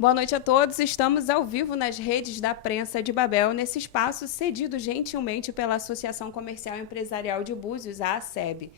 Boa noite a todos. Estamos ao vivo nas redes da Prensa de Babel, nesse espaço cedido gentilmente pela Associação Comercial e Empresarial de Búzios, a ACEB.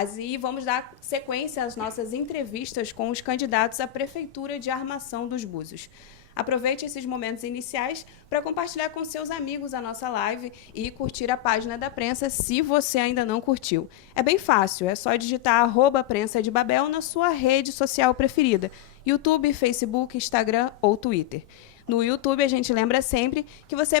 E vamos dar sequência às nossas entrevistas com os candidatos à Prefeitura de Armação dos Búzios. Aproveite esses momentos iniciais para compartilhar com seus amigos a nossa live e curtir a página da Prensa se você ainda não curtiu. É bem fácil, é só digitar @Prensa de Babel na sua rede social preferida: YouTube, Facebook, Instagram ou Twitter. No YouTube, a gente lembra sempre que você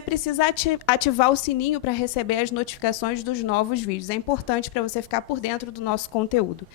precisa ativar o sininho para receber as notificações dos novos vídeos. É importante para você ficar por dentro do nosso conteúdo.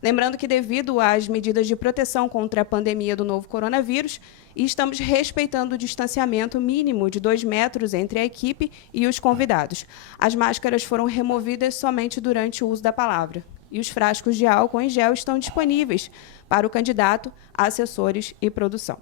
Lembrando que, devido às medidas de proteção contra a pandemia do novo coronavírus, estamos respeitando o distanciamento mínimo de 2 metros entre a equipe e os convidados. As máscaras foram removidas somente durante o uso da palavra. E os frascos de álcool em gel estão disponíveis para o candidato, assessores e produção.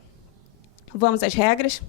Vamos às regras?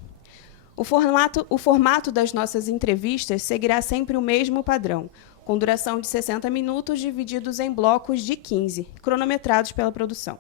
O formato das nossas entrevistas seguirá sempre o mesmo padrão, com duração de 60 minutos, divididos em blocos de 15, cronometrados pela produção.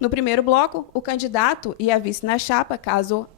No primeiro bloco, o candidato e a vice na chapa, caso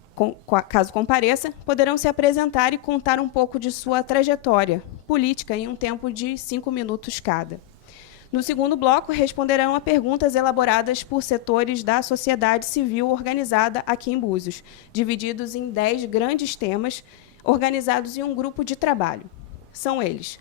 compareça, poderão se apresentar e contar um pouco de sua trajetória política em um tempo de 5 minutos cada. No segundo bloco, responderão a perguntas elaboradas por setores da sociedade civil organizada aqui em Búzios, divididos em 10 grandes temas, organizados em um grupo de trabalho. São eles: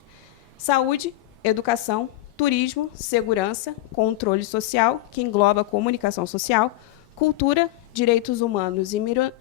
saúde, educação, turismo, segurança, controle social, que engloba comunicação social, cultura, direitos humanos e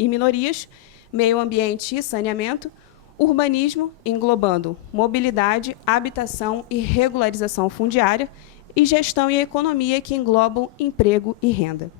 minorias, meio ambiente e saneamento, urbanismo, englobando mobilidade, habitação e regularização fundiária, e gestão e economia, que englobam emprego e renda.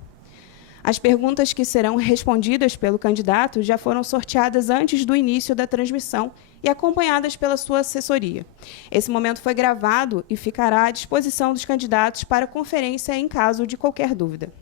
As perguntas que serão respondidas pelo candidato já foram sorteadas antes do início da transmissão e acompanhadas pela sua assessoria. Esse momento foi gravado e ficará à disposição dos candidatos para conferência em caso de qualquer dúvida.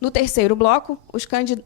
No terceiro bloco,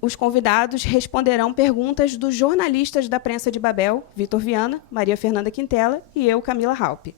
os convidados responderão perguntas dos jornalistas da Prensa de Babel, Vitor Viana, Maria Fernanda Quintela e eu, Camila Halpe.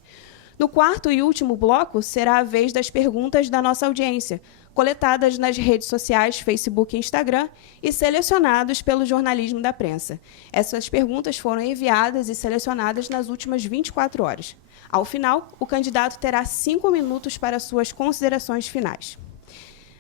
No quarto e último bloco, será a vez das perguntas da nossa audiência, coletadas nas redes sociais, Facebook e Instagram, e selecionados pelo jornalismo da prensa. Essas perguntas foram enviadas e selecionadas nas últimas 24 horas. Ao final, o candidato terá 5 minutos para suas considerações finais.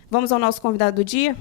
Vamos ao nosso convidado do dia?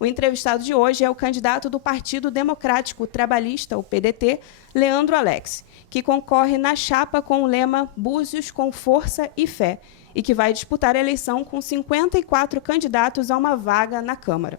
O entrevistado de hoje é o candidato do Partido Democrático Trabalhista, o PDT, Leandro Alex, que concorre na chapa com o lema Búzios com Força e Fé, e que vai disputar a eleição com 54 candidatos a uma vaga na Câmara.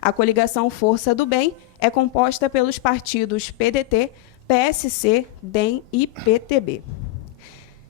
A coligação Força do Bem é composta pelos partidos PDT, PSC, DEM e PTB.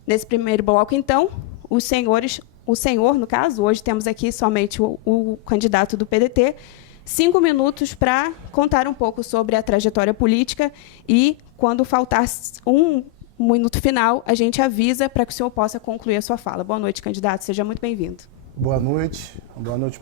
Nesse primeiro bloco, então, o senhor, no caso, hoje temos aqui somente o candidato do PDT, 5 minutos para contar um pouco sobre a trajetória política, e, quando faltar um minuto final, a gente avisa para que o senhor possa concluir a sua fala. Boa noite, candidato. Seja muito bem-vindo. Boa noite,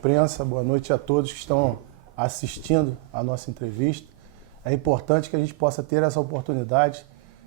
prensa. Boa noite a todos que estão assistindo a nossa entrevista. É importante que a gente possa ter essa oportunidade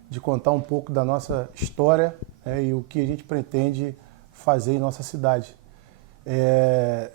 de contar um pouco da nossa história, e o que a gente pretende fazer em nossa cidade.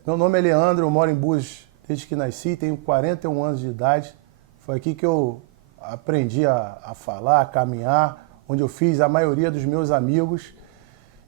Meu nome é Leandro, eu moro em Búzios desde que nasci, tenho 41 anos de idade. Foi aqui que eu aprendi a falar, a caminhar, onde eu fiz a maioria dos meus amigos.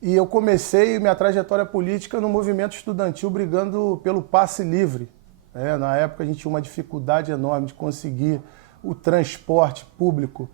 E eu comecei minha trajetória política no movimento estudantil, brigando pelo passe livre. Na época a gente tinha uma dificuldade enorme de conseguir o transporte público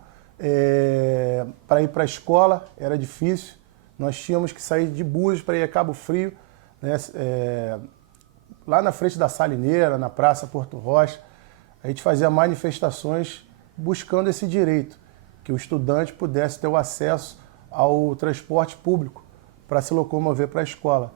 para ir para a escola, era difícil. Nós tínhamos que sair de Búzios para ir a Cabo Frio, lá na frente da Salineira, na Praça Porto Rocha. A gente fazia manifestações buscando esse direito, que o estudante pudesse ter o acesso ao transporte público para se locomover para a escola.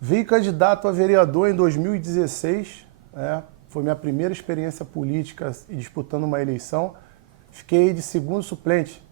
Vim candidato a vereador em 2016, foi minha primeira experiência política e disputando uma eleição. Fiquei de segundo suplente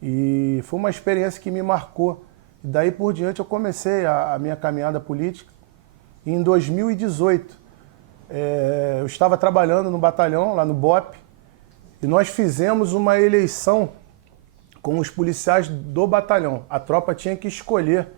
e foi uma experiência que me marcou. E daí por diante eu comecei a minha caminhada política. E em 2018, eu estava trabalhando no batalhão, lá no BOPE, e nós fizemos uma eleição com os policiais do batalhão. A tropa tinha que escolher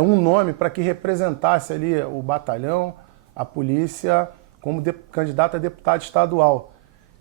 um nome para que representasse ali o batalhão, a polícia, como candidato a deputado estadual.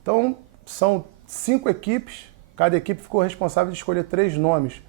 Então, são 5 equipes, cada equipe ficou responsável de escolher 3 nomes.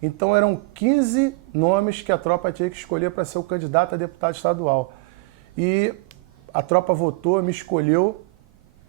Então, eram 15 nomes que a tropa tinha que escolher para ser o candidato a deputado estadual. E a tropa votou, me escolheu.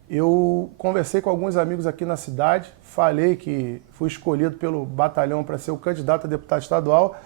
Eu conversei com alguns amigos aqui na cidade, falei que fui escolhido pelo batalhão para ser o candidato a deputado estadual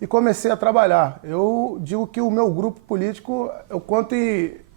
e comecei a trabalhar. Eu digo que o meu grupo político,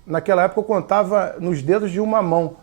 naquela época eu contava nos dedos de uma mão.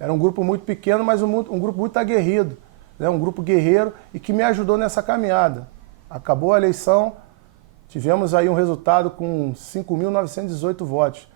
Era um grupo muito pequeno, mas um grupo muito aguerrido, né? Um grupo guerreiro e que me ajudou nessa caminhada. Acabou a eleição, tivemos aí um resultado com 5.918 votos.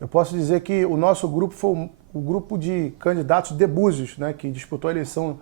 Eu posso dizer que o nosso grupo foi o grupo de candidatos de Búzios, né, que disputou a eleição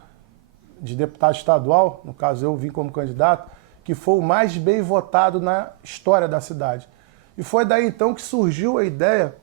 de deputado estadual, no caso eu vim como candidato, que foi o mais bem votado na história da cidade. E foi daí então que surgiu a ideia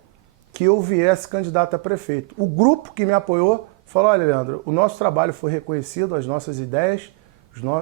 que eu viesse candidato a prefeito. O grupo que me apoiou falou: olha, Leandro, o nosso trabalho foi reconhecido, as nossas ideias,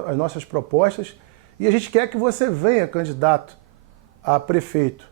as nossas propostas, e a gente quer que você venha candidato a prefeito.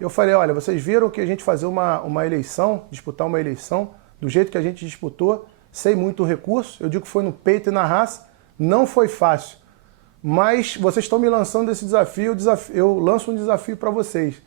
Eu falei: olha, vocês viram que a gente fazer uma eleição, disputar uma eleição, do jeito que a gente disputou, sem muito recurso, eu digo que foi no peito e na raça, não foi fácil. Mas vocês estão me lançando esse desafio, eu lanço um desafio para vocês.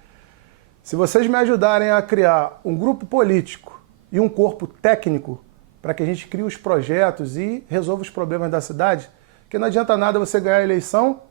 Se vocês me ajudarem a criar um grupo político e um corpo técnico para que a gente crie os projetos e resolva os problemas da cidade, porque não adianta nada você ganhar a eleição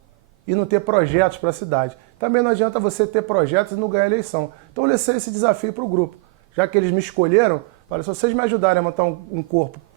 e não ter projetos para a cidade. Também não adianta você ter projetos e não ganhar a eleição. Então eu lancei esse desafio para o grupo. Já que eles me escolheram, falei: se vocês me ajudarem a montar um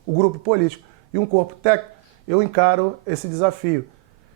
grupo político e um corpo técnico, eu encaro esse desafio.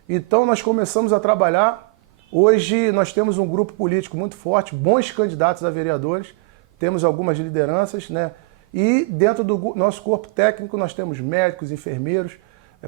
Então nós começamos a trabalhar. Hoje nós temos um grupo político muito forte, bons candidatos a vereadores, temos algumas lideranças, né? E dentro do nosso corpo técnico nós temos médicos, enfermeiros,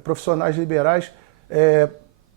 profissionais liberais,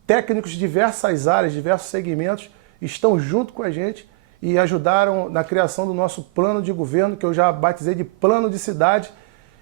técnicos de diversas áreas, diversos segmentos, estão junto com a gente e ajudaram na criação do nosso plano de governo, que eu já batizei de plano de cidade,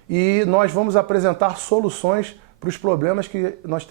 e nós vamos apresentar soluções para os problemas que nós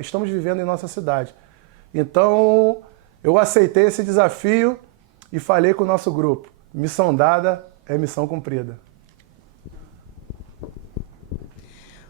estamos vivendo em nossa cidade. Então, eu aceitei esse desafio e falei com o nosso grupo: missão dada é missão cumprida.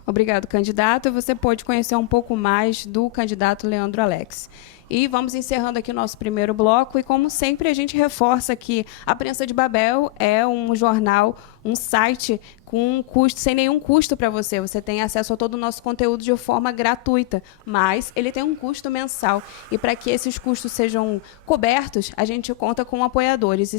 Obrigado, candidato. Você pode conhecer um pouco mais do candidato Leandro Alex. E vamos encerrando aqui o nosso primeiro bloco. E, como sempre, a gente reforça que a Prensa de Babel é um jornal, um site com custo, sem nenhum custo para você. Você tem acesso a todo o nosso conteúdo de forma gratuita, mas ele tem um custo mensal. E para que esses custos sejam cobertos, a gente conta com apoiadores. E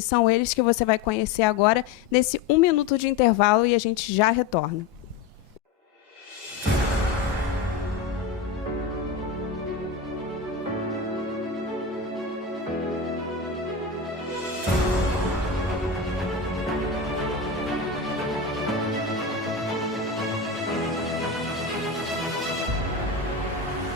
são eles que você vai conhecer agora nesse 1 minuto de intervalo e a gente já retorna.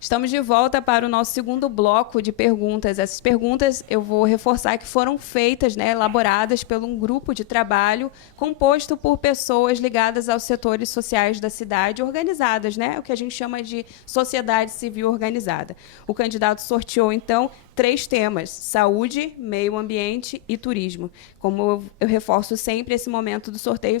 Estamos de volta para o nosso segundo bloco de perguntas. Essas perguntas eu vou reforçar que foram feitas, né, elaboradas por um grupo de trabalho composto por pessoas ligadas aos setores sociais da cidade, organizadas, né, o que a gente chama de sociedade civil organizada. O candidato sorteou, então, 3 temas: saúde, meio ambiente e turismo. Como eu reforço sempre, esse momento do sorteio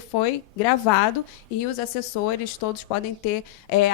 foi gravado e os assessores todos podem ter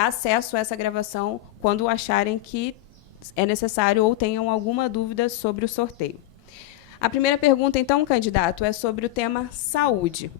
acesso a essa gravação quando acharem que é necessário ou tenham alguma dúvida sobre o sorteio. A primeira pergunta, então, candidato, é sobre o tema saúde.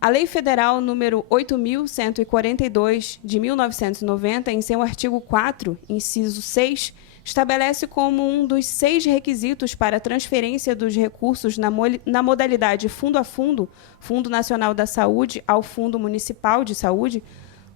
A Lei Federal número 8.142, de 1990, em seu artigo 4, inciso 6, estabelece como um dos 6 requisitos para a transferência dos recursos na modalidade fundo a fundo, Fundo Nacional da Saúde, ao Fundo Municipal de Saúde,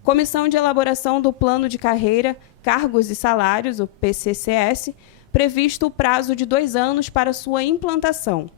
Comissão de Elaboração do Plano de Carreira, Cargos e Salários, o PCCS, previsto o prazo de 2 anos para sua implantação.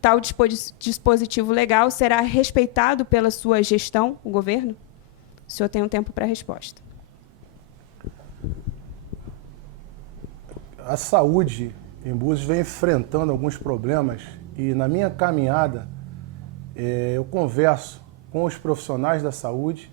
Tal dispositivo legal será respeitado pela sua gestão, o governo? O senhor tem um tempo para a resposta. a saúde em Búzios vem enfrentando alguns problemas e na minha caminhada eu converso com os profissionais da saúde,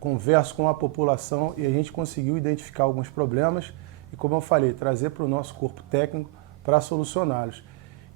converso com a população e a gente conseguiu identificar alguns problemas e, como eu falei, trazer para o nosso corpo técnico para solucioná-los.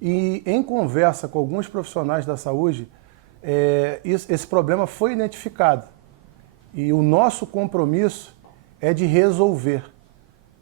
E em conversa com alguns profissionais da saúde, esse problema foi identificado e o nosso compromisso é de resolver.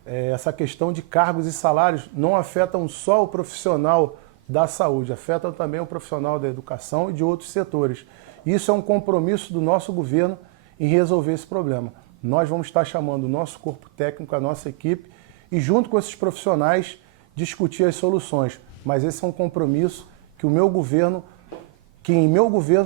Essa questão de cargos e salários não afetam só o profissional da saúde, afetam também o profissional da educação e de outros setores. Isso é um compromisso do nosso governo em resolver esse problema. Nós vamos estar chamando o nosso corpo técnico, a nossa equipe, e junto com esses profissionais discutir as soluções. Mas esse é um compromisso que em meu governo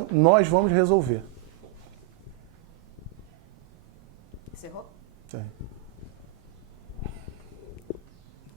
nós vamos resolver. Encerrou? Sim.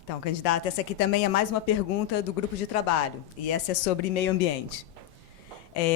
Então, candidato, essa aqui também é mais uma pergunta do grupo de trabalho, e essa é sobre meio ambiente.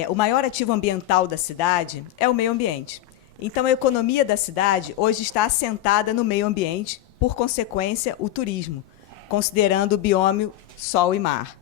O maior ativo ambiental da cidade é o meio ambiente. Então, a economia da cidade hoje está assentada no meio ambiente, por consequência, o turismo, considerando o biômio sol e mar.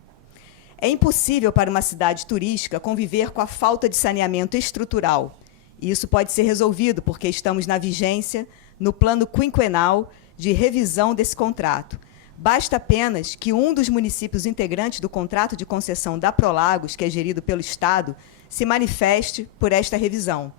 É impossível para uma cidade turística conviver com a falta de saneamento estrutural. E isso pode ser resolvido porque estamos na vigência, no plano quinquenal de revisão desse contrato. Basta apenas que um dos municípios integrantes do contrato de concessão da Prolagos, que é gerido pelo Estado, se manifeste por esta revisão.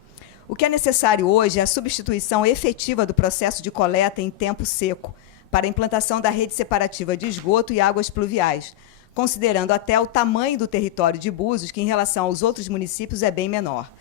O que é necessário hoje é a substituição efetiva do processo de coleta em tempo seco para a implantação da rede separativa de esgoto e águas pluviais, considerando até o tamanho do território de Búzios, que em relação aos outros municípios é bem menor.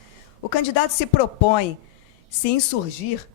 O candidato se propõe se insurgir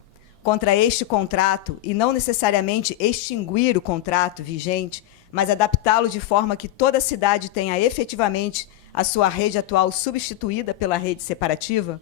contra este contrato e não necessariamente extinguir o contrato vigente, mas adaptá-lo de forma que toda a cidade tenha efetivamente a sua rede atual substituída pela rede separativa?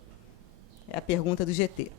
É a pergunta do GT.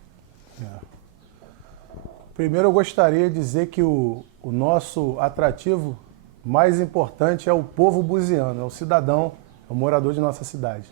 Primeiro, eu gostaria de dizer que o nosso atrativo mais importante é o povo buziano, é o cidadão, é o morador de nossa cidade.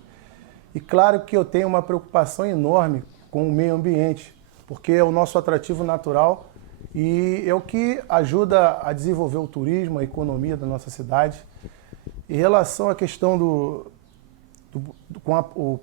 E claro que eu tenho uma preocupação enorme com o meio ambiente, porque é o nosso atrativo natural e é o que ajuda a desenvolver o turismo, a economia da nossa cidade. Em relação à questão o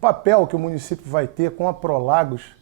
papel que o município vai ter com a Prolagos,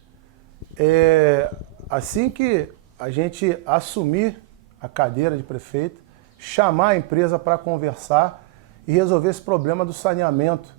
assim que a gente assumir a cadeira de prefeito, chamar a empresa para conversar e resolver esse problema do saneamento.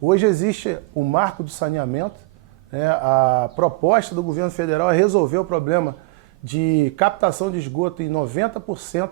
Hoje existe o marco do saneamento, a proposta do governo federal é resolver o problema de captação de esgoto em 90%,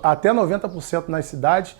até 90% nas cidades,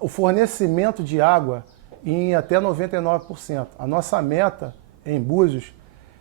o fornecimento de água em até 99%. A nossa meta em Búzios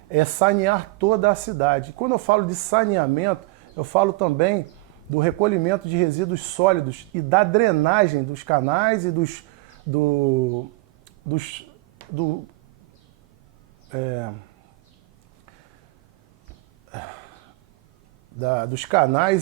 é sanear toda a cidade. Quando eu falo de saneamento, eu falo também do recolhimento de resíduos sólidos e da drenagem dos canais e dos canais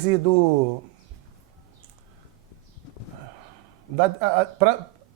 e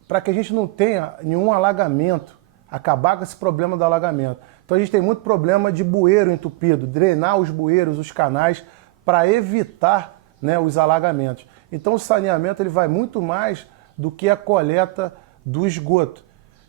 para que a gente não tenha nenhum alagamento, acabar com esse problema do alagamento. Então a gente tem muito problema de bueiro entupido, drenar os bueiros, os canais, para evitar, os alagamentos. Então o saneamento ele vai muito mais do que a coleta do esgoto.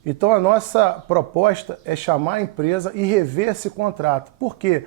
Então a nossa proposta é chamar a empresa e rever esse contrato. Por quê?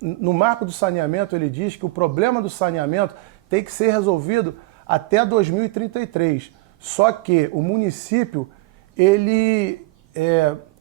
No marco do saneamento ele diz que o problema do saneamento tem que ser resolvido até 2033. Só que o município ele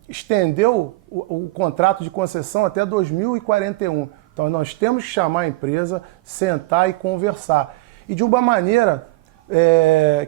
estendeu o contrato de concessão até 2041. Então nós temos que chamar a empresa, sentar e conversar. E de uma maneira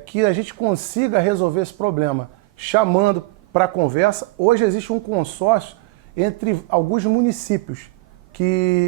que a gente consiga resolver esse problema, chamando para conversa. Hoje existe um consórcio entre alguns municípios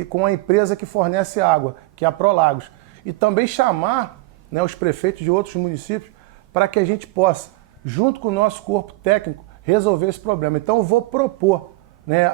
com a empresa que fornece água, que é a Prolagos. E também chamar os prefeitos de outros municípios para que a gente possa, junto com o nosso corpo técnico, resolver esse problema. Então eu vou propor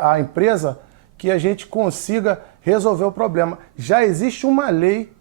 à empresa que a gente consiga resolver o problema. Já existe uma lei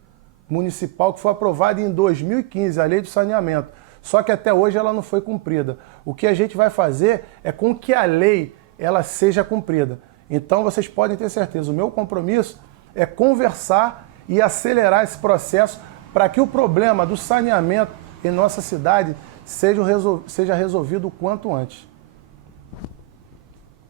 municipal que foi aprovada em 2015, a lei do saneamento. Só que até hoje ela não foi cumprida. O que a gente vai fazer é com que a lei ela seja cumprida. Então vocês podem ter certeza, o meu compromisso é conversar e acelerar esse processo para que o problema do saneamento em nossa cidade seja resolvido o quanto antes.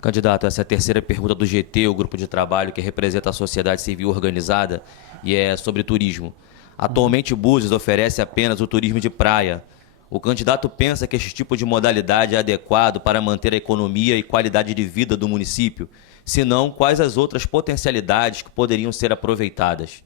Candidato, essa é a terceira pergunta do GT, o grupo de trabalho que representa a sociedade civil organizada, e é sobre turismo. Atualmente, Búzios oferece apenas o turismo de praia. O candidato pensa que esse tipo de modalidade é adequado para manter a economia e qualidade de vida do município? Se não, quais as outras potencialidades que poderiam ser aproveitadas?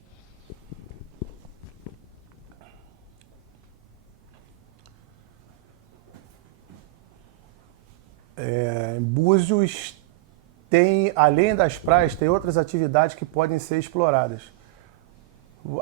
Em Búzios tem, além das praias, tem outras atividades que podem ser exploradas.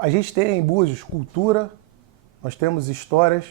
A gente tem em Búzios cultura, nós temos histórias,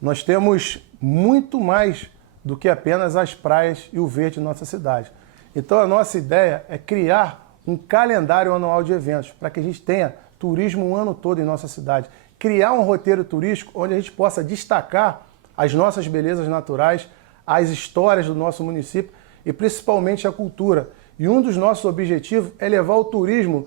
nós temos muito mais do que apenas as praias e o verde de nossa cidade. Então a nossa ideia é criar um calendário anual de eventos para que a gente tenha turismo o ano todo em nossa cidade. Criar um roteiro turístico onde a gente possa destacar as nossas belezas naturais, as histórias do nosso município e principalmente a cultura. E um dos nossos objetivos é levar o turismo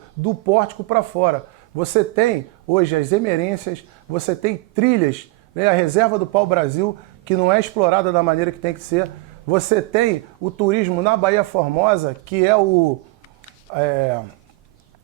do pórtico para fora. Você tem hoje as emerências, você tem trilhas, né, a reserva do Pau-Brasil, que não é explorada da maneira que tem que ser. Você tem o turismo na Baía Formosa, que é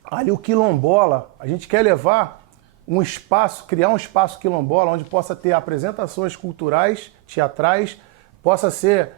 ali o quilombola. A gente quer levar um espaço, criar um espaço quilombola, onde possa ter apresentações culturais, teatrais, possa ser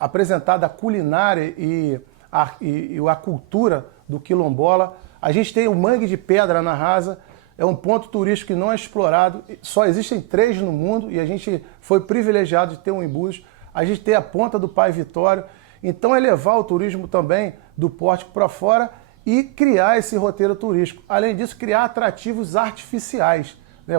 apresentada a culinária e a cultura do quilombola. A gente tem o Mangue de Pedra na Rasa, é um ponto turístico que não é explorado, só existem 3 no mundo e a gente foi privilegiado de ter um em Búzios. A gente tem a Ponta do Pai Vitório, então é levar o turismo também do pórtico para fora e criar esse roteiro turístico. Além disso, criar atrativos artificiais, né?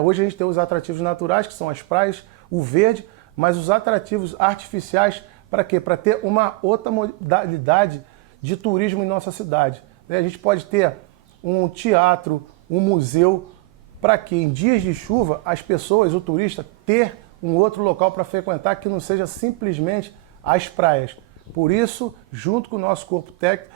Hoje a gente tem os atrativos naturais, que são as praias, o verde, mas os atrativos artificiais para quê? Para ter uma outra modalidade de turismo em nossa cidade. A gente pode ter um teatro, um museu, para que em dias de chuva as pessoas, o turista, ter um outro local para frequentar que não seja simplesmente as praias. Por isso, junto com o nosso corpo técnico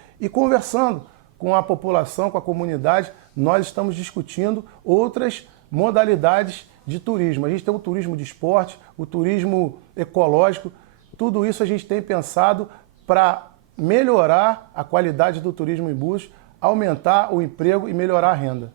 e conversando com a população, com a comunidade, nós estamos discutindo outras modalidades de turismo. A gente tem o turismo de esporte, o turismo ecológico, tudo isso a gente tem pensado para melhorar a qualidade do turismo em Búzios, aumentar o emprego e melhorar a renda.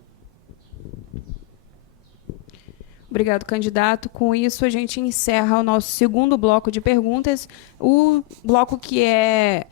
Obrigado, candidato. Com isso, a gente encerra o nosso segundo bloco de perguntas, o bloco que é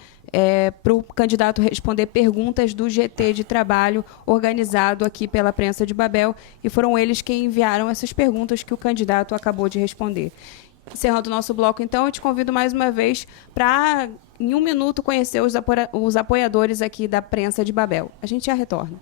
para o candidato responder perguntas do GT de trabalho organizado aqui pela Prensa de Babel, e foram eles quem enviaram essas perguntas que o candidato acabou de responder. Encerrando o nosso bloco, então, eu te convido mais uma vez para, em 1 minuto, conhecer os apoiadores aqui da Prensa de Babel. A gente já retorna.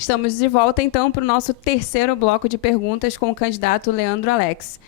Estamos de volta, então, para o nosso terceiro bloco de perguntas com o candidato Leandro Alex.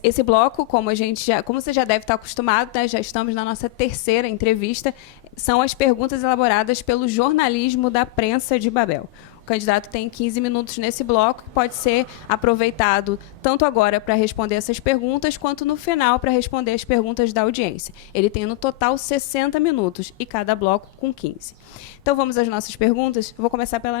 Esse bloco, como você já deve estar acostumado, né, já estamos na nossa terceira entrevista, são as perguntas elaboradas pelo jornalismo da Prensa de Babel. O candidato tem 15 minutos nesse bloco, que pode ser aproveitado tanto agora para responder essas perguntas, quanto no final para responder as perguntas da audiência. Ele tem no total 60 minutos e cada bloco com 15. Então vamos às nossas perguntas. Eu vou começar pela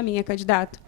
minha, candidato.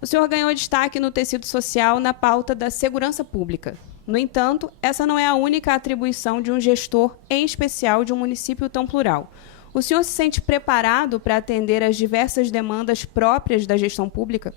O senhor ganhou destaque no tecido social na pauta da segurança pública. No entanto, essa não é a única atribuição de um gestor, em especial de um município tão plural. O senhor se sente preparado para atender às diversas demandas próprias da gestão pública?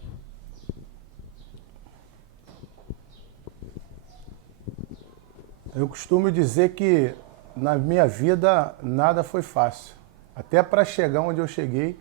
Eu costumo dizer que na minha vida nada foi fácil. Até para chegar onde eu cheguei,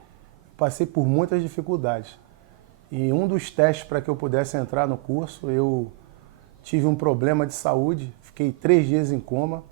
passei por muitas dificuldades. E um dos testes para que eu pudesse entrar no curso, eu tive um problema de saúde, fiquei 3 dias em coma,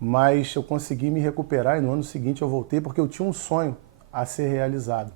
mas eu consegui me recuperar e no ano seguinte eu voltei porque eu tinha um sonho a ser realizado.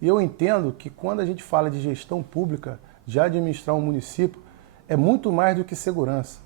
E eu entendo que quando a gente fala de gestão pública, de administrar um município, é muito mais do que segurança.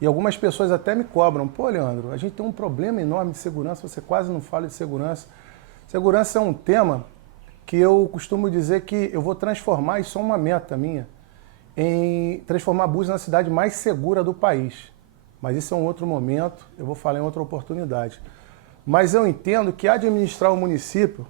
E algumas pessoas até me cobram, pô, Leandro, a gente tem um problema enorme de segurança, você quase não fala de segurança. Segurança é um tema que eu costumo dizer que eu vou transformar, isso é uma meta minha, em transformar Búzios na cidade mais segura do país. Mas isso é um outro momento, eu vou falar em outra oportunidade. Mas eu entendo que administrar o município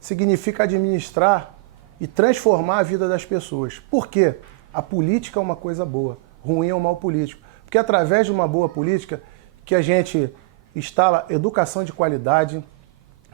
significa administrar e transformar a vida das pessoas. Por quê? A política é uma coisa boa, ruim é um mal político. Porque através de uma boa política que a gente instala educação de qualidade,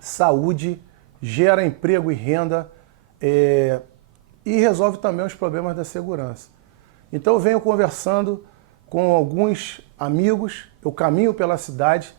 saúde, gera emprego e renda, e resolve também os problemas da segurança. Então eu venho conversando com alguns amigos, eu caminho pela cidade,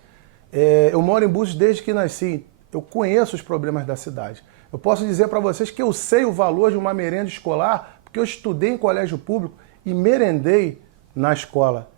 eu moro em Búzios desde que nasci, eu conheço os problemas da cidade. Eu posso dizer para vocês que eu sei o valor de uma merenda escolar, porque eu estudei em colégio público e merendei na escola.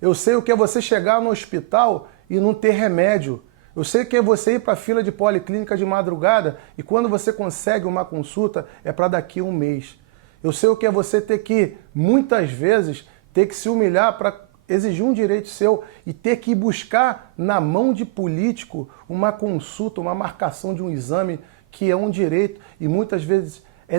Eu sei o que é você chegar no hospital e não ter remédio. Eu sei que é você ir para a fila de policlínica de madrugada e quando você consegue uma consulta é para daqui a um mês. Eu sei o que é você ter que, muitas vezes, ter que se humilhar para exigir um direito seu e ter que ir buscar na mão de político uma consulta, uma marcação de um exame que é um direito e muitas vezes é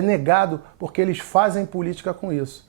negado porque eles fazem política com isso.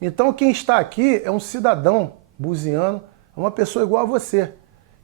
Então quem está aqui é um cidadão buziano, é uma pessoa igual a você,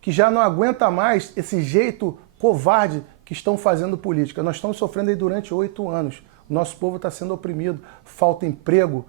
que já não aguenta mais esse jeito covarde que estão fazendo política. Nós estamos sofrendo aí durante 8 anos. O nosso povo está sendo oprimido, falta emprego,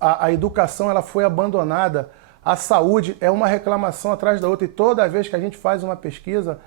a educação ela foi abandonada, a saúde é uma reclamação atrás da outra. E toda vez que a gente faz uma pesquisa,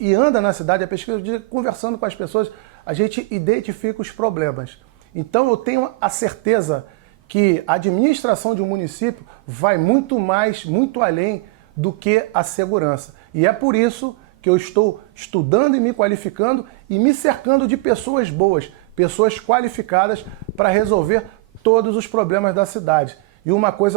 e anda na cidade, a pesquisa, conversando com as pessoas, a gente identifica os problemas. Então eu tenho a certeza que a administração de um município vai muito mais, muito além do que a segurança. E é por isso que eu estou estudando e me qualificando e me cercando de pessoas boas, pessoas qualificadas para resolver todos os problemas da cidade. E uma coisa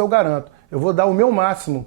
eu garanto, eu vou dar o meu máximo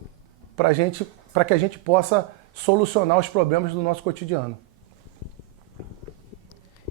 para que a gente possa solucionar os problemas do nosso cotidiano.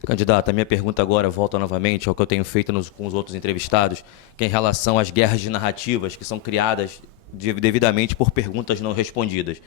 Candidato, a minha pergunta agora volta novamente ao que eu tenho feito com os outros entrevistados, que é em relação às guerras de narrativas que são criadas devidamente por perguntas não respondidas.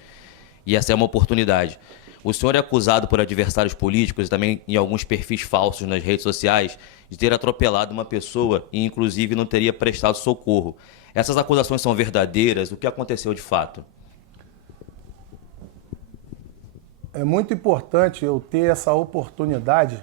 E essa é uma oportunidade. O senhor é acusado por adversários políticos e também em alguns perfis falsos nas redes sociais de ter atropelado uma pessoa e, inclusive, não teria prestado socorro. Essas acusações são verdadeiras? O que aconteceu de fato? É muito importante eu ter essa oportunidade,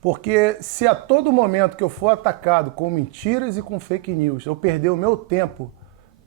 porque se a todo momento que eu for atacado com mentiras e com fake news, eu perder o meu tempo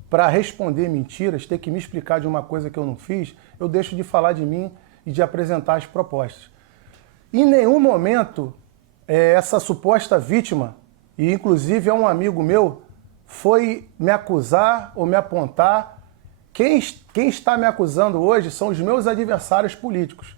para responder mentiras, ter que me explicar de uma coisa que eu não fiz, eu deixo de falar de mim e de apresentar as propostas. Em nenhum momento essa suposta vítima, e inclusive é um amigo meu, foi me acusar ou me apontar. Quem está me acusando hoje são os meus adversários políticos.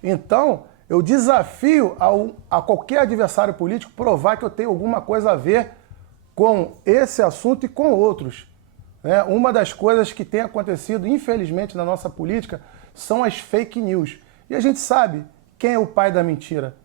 Então, eu desafio a qualquer adversário político provar que eu tenho alguma coisa a ver com esse assunto e com outros. Uma das coisas que tem acontecido, infelizmente, na nossa política são as fake news. E a gente sabe quem é o pai da mentira.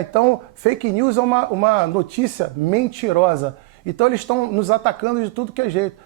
Então, fake news é uma notícia mentirosa. Então, eles estão nos atacando de tudo que é jeito.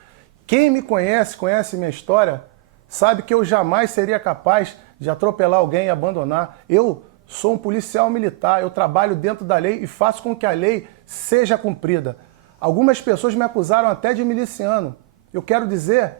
Quem me conhece minha história, sabe que eu jamais seria capaz de atropelar alguém e abandonar. Eu sou um policial militar, eu trabalho dentro da lei e faço com que a lei seja cumprida. Algumas pessoas me acusaram até de miliciano. Eu quero dizer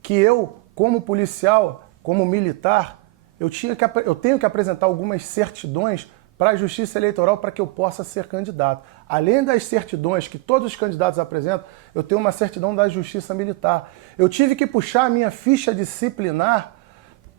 que eu, como policial, como militar, eu tenho que apresentar algumas certidões para a Justiça Eleitoral para que eu possa ser candidato. Além das certidões que todos os candidatos apresentam, eu tenho uma certidão da Justiça Militar. Eu tive que puxar a minha ficha disciplinar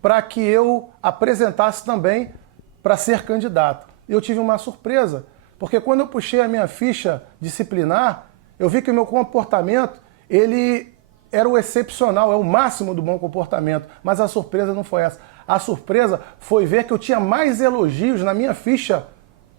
para que eu apresentasse também para ser candidato. E eu tive uma surpresa, porque quando eu puxei a minha ficha disciplinar, eu vi que o meu comportamento, ele era o excepcional, é o máximo do bom comportamento. Mas a surpresa não foi essa. A surpresa foi ver que eu tinha mais elogios na minha ficha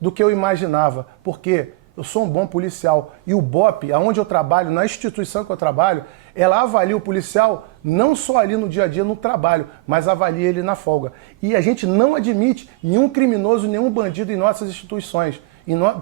do que eu imaginava. Porque eu sou um bom policial. E o BOP, aonde eu trabalho, na instituição que eu trabalho, ela avalia o policial não só ali no dia a dia, no trabalho, mas avalia ele na folga. E a gente não admite nenhum criminoso, nenhum bandido em nossas instituições.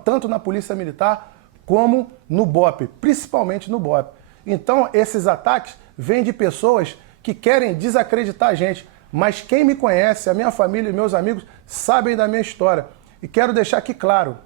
Tanto na Polícia Militar como no BOP, principalmente no BOP. Então, esses ataques vêm de pessoas que querem desacreditar a gente. Mas quem me conhece, a minha família e meus amigos, sabem da minha história. E quero deixar aqui claro,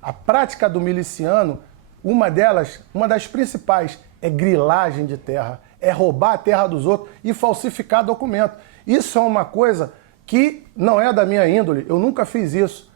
a prática do miliciano, uma das principais, é grilagem de terra, é roubar a terra dos outros e falsificar documento. Isso é uma coisa que não é da minha índole, eu nunca fiz isso.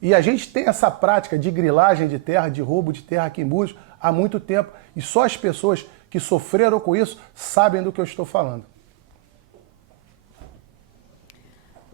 E a gente tem essa prática de grilagem de terra, de roubo de terra aqui em Búzios há muito tempo. E só as pessoas que sofreram com isso sabem do que eu estou falando.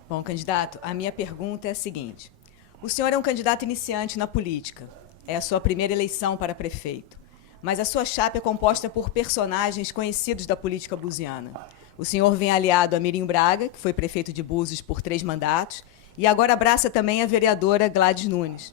Bom, candidato, a minha pergunta é a seguinte. O senhor é um candidato iniciante na política. É a sua primeira eleição para prefeito. Mas a sua chapa é composta por personagens conhecidos da política buziana. O senhor vem aliado a Mirim Braga, que foi prefeito de Búzios por 3 mandatos, e agora abraça também a vereadora Gladys Nunes.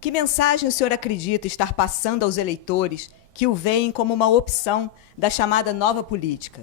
Que mensagem o senhor acredita estar passando aos eleitores que o veem como uma opção da chamada nova política?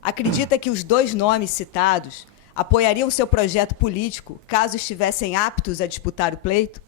Acredita que os 2 nomes citados apoiariam o seu projeto político caso estivessem aptos a disputar o pleito?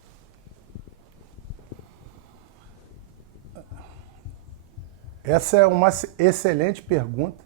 Essa é uma excelente pergunta.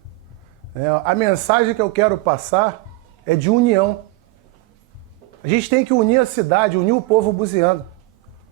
A mensagem que eu quero passar é de união. A gente tem que unir a cidade, unir o povo buziano.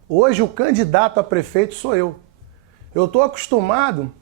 Hoje o candidato a prefeito sou eu. Eu estou acostumado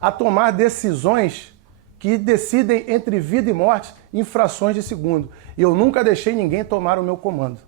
a tomar decisões que decidem entre vida e morte em frações de segundo. E eu nunca deixei ninguém tomar o meu comando.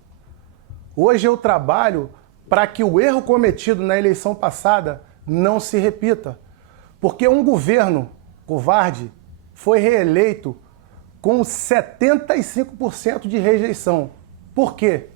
Hoje eu trabalho para que o erro cometido na eleição passada não se repita. Porque um governo covarde foi reeleito com 75% de rejeição. Por quê?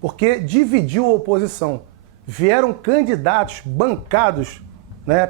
Porque dividiu a oposição. Vieram candidatos bancados,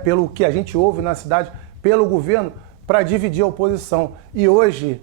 pelo que a gente ouve na cidade, pelo governo, para dividir a oposição. E hoje,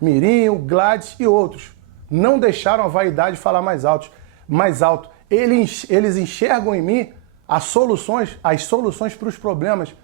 Mirim, Gladys e outros não deixaram a vaidade falar mais alto. Eles enxergam em mim as soluções para os problemas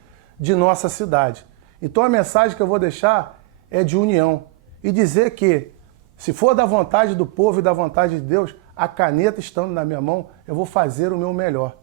de nossa cidade. Então a mensagem que eu vou deixar é de união. E dizer que, se for da vontade do povo e da vontade de Deus, a caneta estando na minha mão, eu vou fazer o meu melhor.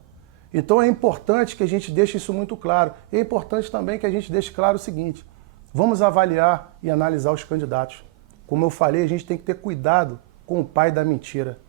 Então é importante que a gente deixe isso muito claro. É importante também que a gente deixe claro o seguinte: vamos avaliar e analisar os candidatos. Como eu falei, a gente tem que ter cuidado com o pai da mentira.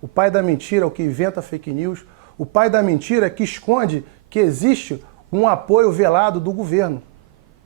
O pai da mentira é o que inventa fake news. O pai da mentira é que esconde que existe um apoio velado do governo.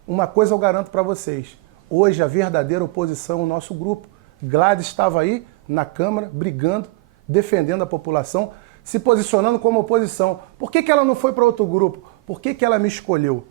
Uma coisa eu garanto para vocês: hoje a verdadeira oposição, o nosso grupo, Gladys estava aí na Câmara, brigando, defendendo a população, se posicionando como oposição. Por que ela não foi para outro grupo? Por que ela me escolheu?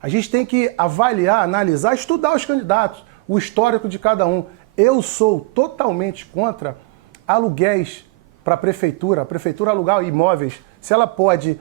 A gente tem que avaliar, analisar, estudar os candidatos, o histórico de cada um. Eu sou totalmente contra aluguéis para a prefeitura alugar imóveis. Se ela pode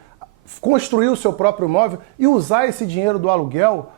construir o seu próprio imóvel e usar esse dinheiro do aluguel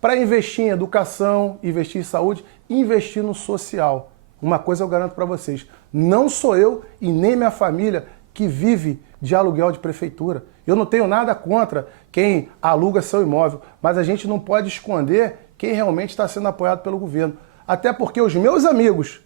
para investir em educação, investir em saúde, investir no social. Uma coisa eu garanto para vocês: não sou eu e nem minha família que vive de aluguel de prefeitura. Eu não tenho nada contra quem aluga seu imóvel, mas a gente não pode esconder quem realmente está sendo apoiado pelo governo. Até porque os meus amigos,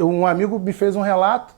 um amigo me fez um relato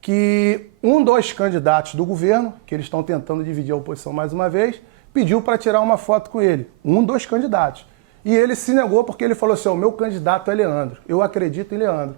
que um dos candidatos do governo, que eles estão tentando dividir a oposição mais uma vez, pediu para tirar uma foto com ele, um dos candidatos. E ele se negou porque ele falou assim: o meu candidato é Leandro, eu acredito em Leandro.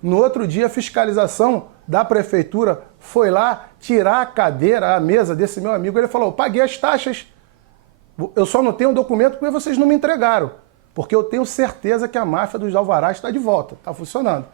No outro dia, a fiscalização da prefeitura foi lá tirar a cadeira, a mesa desse meu amigo. Ele falou: eu paguei as taxas, eu só não tenho um documento porque vocês não me entregaram. Porque eu tenho certeza que a máfia dos alvarás está de volta, está funcionando.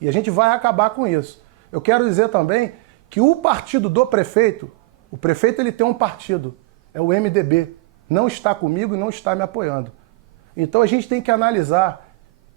E a gente vai acabar com isso. Eu quero dizer também que o partido do prefeito, o prefeito ele tem um partido, é o MDB, não está comigo e não está me apoiando. Então a gente tem que analisar.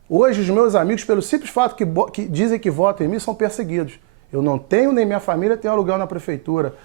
Hoje os meus amigos, pelo simples fato que dizem que votam em mim, são perseguidos. Eu não tenho, nem minha família tem aluguel na prefeitura.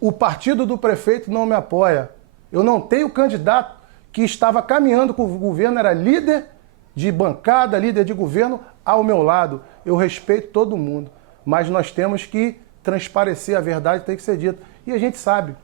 O partido do prefeito não me apoia. Eu não tenho candidato que estava caminhando com o governo, era líder de bancada, líder de governo, ao meu lado. Eu respeito todo mundo, mas nós temos que transparecer, a verdade tem que ser dita. E a gente sabe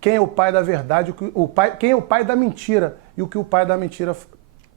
quem é o pai da verdade, quem é o pai da mentira e o que o pai da mentira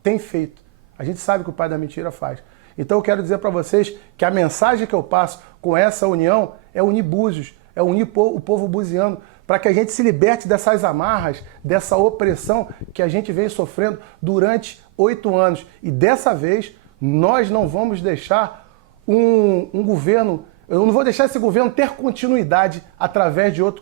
tem feito. A gente sabe o que o pai da mentira faz. Então eu quero dizer para vocês que a mensagem que eu passo com essa união é unir Búzios, é unir o povo buziano, para que a gente se liberte dessas amarras, dessa opressão que a gente vem sofrendo durante 8 anos. E dessa vez, nós não vamos deixar um governo, eu não vou deixar esse governo ter continuidade através de outro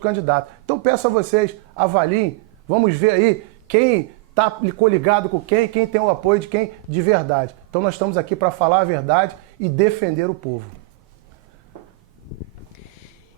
candidato. Então peço a vocês, avaliem, vamos ver aí quem está coligado com quem tem o apoio de quem de verdade. Então nós estamos aqui para falar a verdade e defender o povo.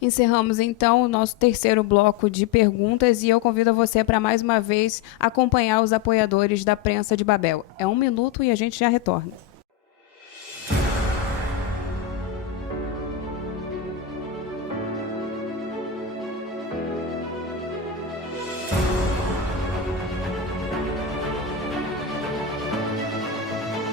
Encerramos então o nosso terceiro bloco de perguntas e eu convido você para mais uma vez acompanhar os apoiadores da Prensa de Babel. É 1 minuto e a gente já retorna.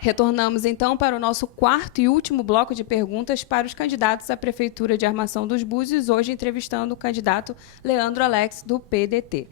Retornamos então para o nosso quarto e último bloco de perguntas para os candidatos à Prefeitura de Armação dos Búzios, hoje entrevistando o candidato Leandro Alex, do PDT.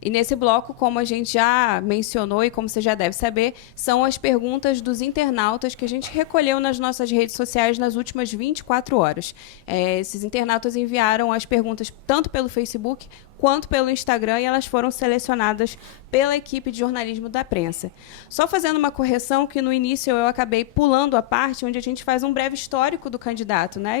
E nesse bloco, como a gente já mencionou e como você já deve saber, são as perguntas dos internautas que a gente recolheu nas nossas redes sociais nas últimas 24 horas. Esses internautas enviaram as perguntas tanto pelo Facebook quanto pelo Instagram e elas foram selecionadas pela equipe de jornalismo da prensa. Só fazendo uma correção que no início eu acabei pulando a parte onde a gente faz um breve histórico do candidato, né?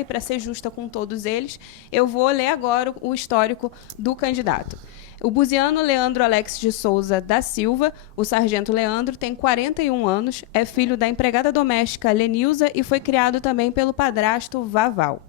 E para ser justa com todos eles, eu vou ler agora o histórico do candidato. O buziano Leandro Alex de Souza da Silva, o sargento Leandro, tem 41 anos, é filho da empregada doméstica Lenilza e foi criado também pelo padrasto Vaval.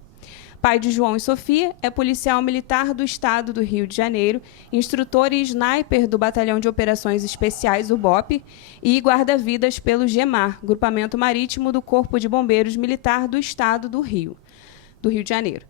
Pai de João e Sofia, é policial militar do estado do Rio de Janeiro, instrutor e sniper do Batalhão de Operações Especiais, o BOP, e guarda-vidas pelo GEMAR, Grupamento Marítimo do Corpo de Bombeiros Militar do estado do Rio de Janeiro.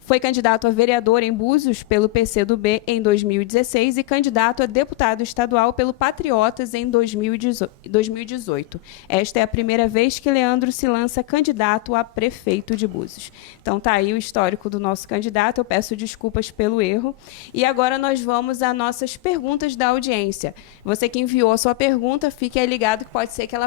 Foi candidato a vereador em Búzios pelo PCdoB em 2016 e candidato a deputado estadual pelo Patriotas em 2018. Esta é a primeira vez que Leandro se lança candidato a prefeito de Búzios. Então está aí o histórico do nosso candidato, eu peço desculpas pelo erro. E agora nós vamos às nossas perguntas da audiência. Você que enviou a sua pergunta, fique aí ligado que pode ser que ela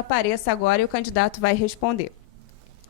apareça agora e o candidato vai responder.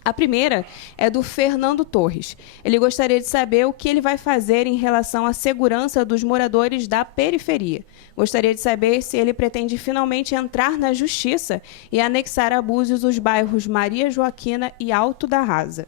A primeira é do Fernando Torres. Ele gostaria de saber o que ele vai fazer em relação à segurança dos moradores da periferia. Gostaria de saber se ele pretende finalmente entrar na justiça e anexar a Búzios os bairros Maria Joaquina e Alto da Rasa.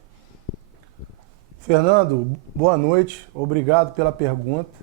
Fernando, boa noite. Obrigado pela pergunta.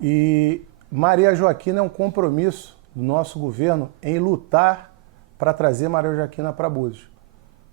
E Maria Joaquina é um compromisso do nosso governo em lutar para trazer Maria Joaquina para Búzios.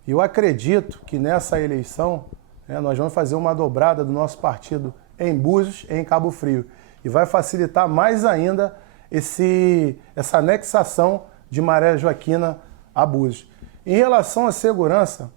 Eu acredito que nessa eleição nós vamos fazer uma dobrada do nosso partido em Búzios e em Cabo Frio. E vai facilitar mais ainda essa anexação de Maria Joaquina a Búzios. Em relação à segurança,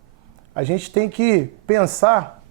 a gente tem que pensar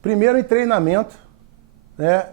primeiro em treinamento, né?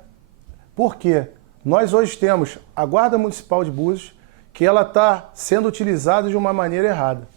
Porque nós hoje temos a Guarda Municipal de Búzios, que ela está sendo utilizada de uma maneira errada.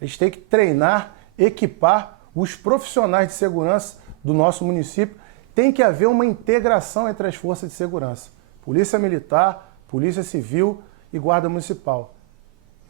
A gente tem que treinar, equipar os profissionais de segurança do nosso município. Tem que haver uma integração entre as forças de segurança. Polícia Militar, Polícia Civil e Guarda Municipal.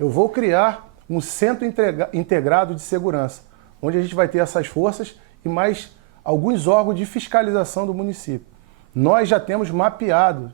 Eu vou criar um centro integrado de segurança, onde a gente vai ter essas forças e mais alguns órgãos de fiscalização do município. Nós já temos mapeado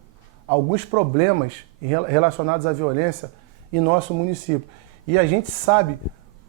alguns problemas relacionados à violência em nosso município e a gente sabe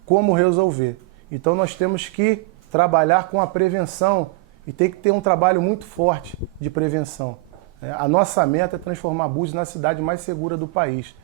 como resolver. Então nós temos que trabalhar com a prevenção e tem que ter um trabalho muito forte de prevenção. A nossa meta é transformar Búzios na cidade mais segura do país.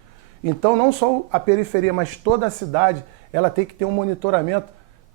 Então não só a periferia, mas toda a cidade, ela tem que ter um monitoramento.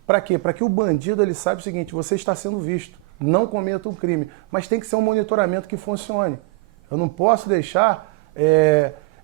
Para quê? Para que o bandido ele saiba o seguinte: você está sendo visto, não cometa um crime, mas tem que ser um monitoramento que funcione. Eu não posso deixar,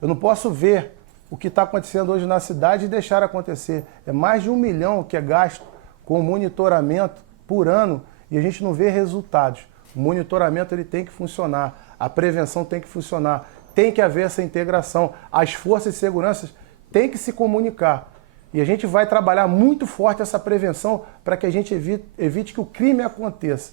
eu não posso ver o que está acontecendo hoje na cidade e deixar acontecer. É mais de 1 milhão que é gasto com monitoramento por ano e a gente não vê resultados. O monitoramento ele tem que funcionar, a prevenção tem que funcionar, tem que haver essa integração. As forças de segurança têm que se comunicar. E a gente vai trabalhar muito forte essa prevenção para que a gente evite que o crime aconteça.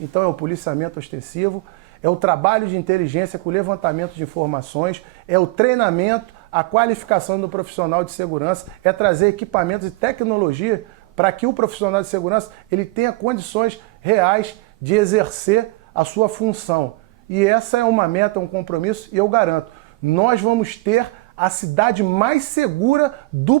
Então é o policiamento ostensivo, é o trabalho de inteligência com o levantamento de informações, é o treinamento, a qualificação do profissional de segurança, é trazer equipamentos e tecnologia para que o profissional de segurança ele tenha condições reais de exercer a sua função. E essa é uma meta, um compromisso, e eu garanto, nós vamos ter a cidade mais segura do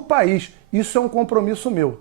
país. Isso é um compromisso meu.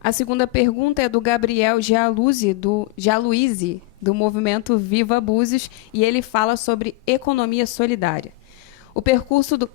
A segunda pergunta é do Gabriel Gialuise, do movimento Viva Búzios, e ele fala sobre economia solidária.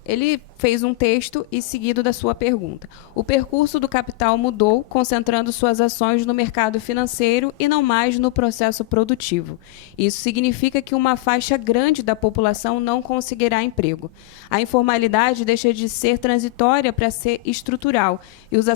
Ele fez um texto e seguido da sua pergunta. O percurso do capital mudou, concentrando suas ações no mercado financeiro e não mais no processo produtivo. Isso significa que uma faixa grande da população não conseguirá emprego. A informalidade deixa de ser transitória para ser estrutural e os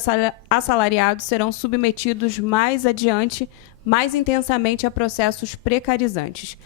assalariados serão submetidos mais adiante, mais intensamente a processos precarizantes.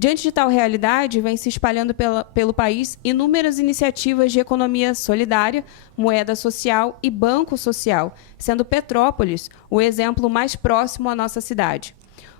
Diante de tal realidade, vem se espalhando pelo país inúmeras iniciativas de economia solidária, moeda social e banco social, sendo Petrópolis o exemplo mais próximo à nossa cidade.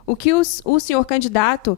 O que o senhor candidato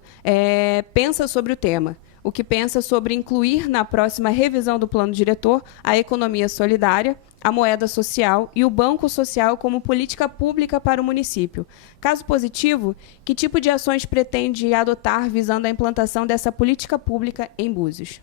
pensa sobre o tema? O que pensa sobre incluir na próxima revisão do plano diretor a economia solidária, a moeda social e o banco social como política pública para o município? Caso positivo, que tipo de ações pretende adotar visando a implantação dessa política pública em Búzios?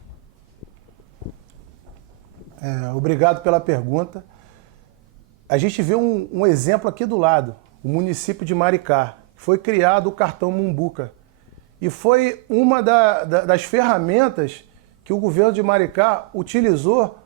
Obrigado pela pergunta. A gente vê um exemplo aqui do lado, o município de Maricá. Foi criado o cartão Mumbuca. E foi uma das ferramentas que o governo de Maricá utilizou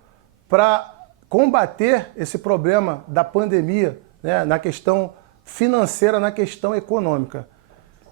para combater esse problema da pandemia, né, na questão financeira, na questão econômica.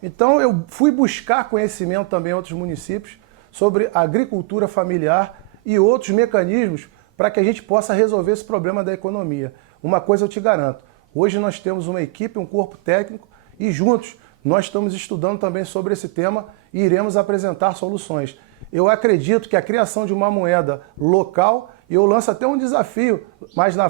Então eu fui buscar conhecimento também em outros municípios sobre agricultura familiar e outros mecanismos para que a gente possa resolver esse problema da economia. Uma coisa eu te garanto, hoje nós temos uma equipe, um corpo técnico e juntos nós estamos estudando também sobre esse tema e iremos apresentar soluções. Eu acredito que a criação de uma moeda local, e eu lanço até um desafio, mais na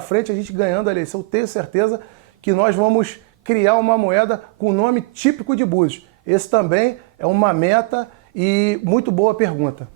frente a gente ganhando a eleição, eu tenho certeza que nós vamos criar uma moeda com nome típico de Búzios. Esse também é uma meta e muito boa pergunta.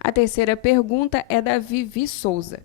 A terceira pergunta é da Vivi Souza.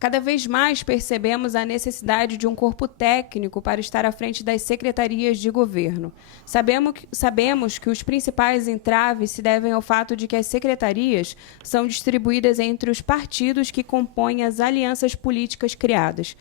Cada vez mais percebemos a necessidade de um corpo técnico para estar à frente das secretarias de governo. Sabemos que os principais entraves se devem ao fato de que as secretarias são distribuídas entre os partidos que compõem as alianças políticas criadas.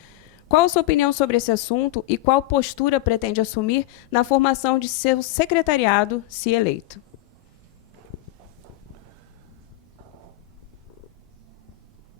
Qual a sua opinião sobre esse assunto e qual postura pretende assumir na formação de seu secretariado, se eleito?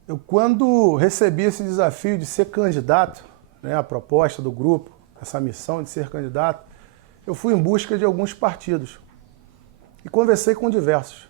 Eu, quando recebi esse desafio de ser candidato, né, a proposta do grupo, essa missão de ser candidato, eu fui em busca de alguns partidos e conversei com diversos.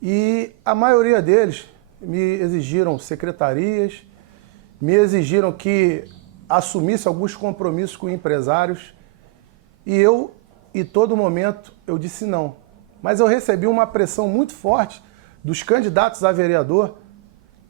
E a maioria deles me exigiram secretarias, me exigiram que assumisse alguns compromissos com empresários e eu, em todo momento, eu disse não. Mas eu recebi uma pressão muito forte dos candidatos a vereador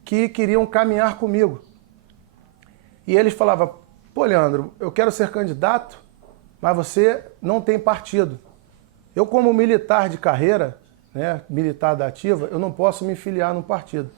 que queriam caminhar comigo. E eles falavam, pô, Leandro, eu quero ser candidato, mas você não tem partido. Eu, como militar de carreira, né, militar da ativa, eu não posso me filiar num partido.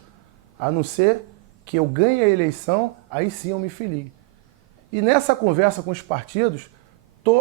A não ser que eu ganhe a eleição, aí sim eu me filie. E nessa conversa com os partidos,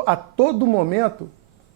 a todo momento,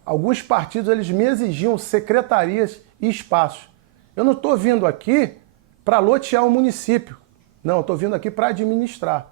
alguns partidos eles me exigiam secretarias e espaços. Eu não estou vindo aqui para lotear o município. Não, eu estou vindo aqui para administrar.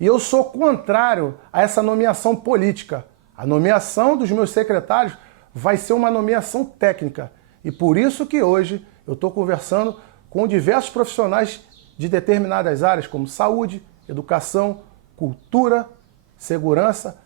E eu sou contrário a essa nomeação política. A nomeação dos meus secretários vai ser uma nomeação técnica. E por isso que hoje eu estou conversando com diversos profissionais de determinadas áreas, como saúde, educação, cultura, segurança,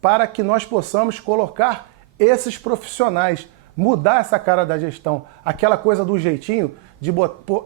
para que nós possamos colocar esses profissionais, mudar essa cara da gestão, aquela coisa do jeitinho de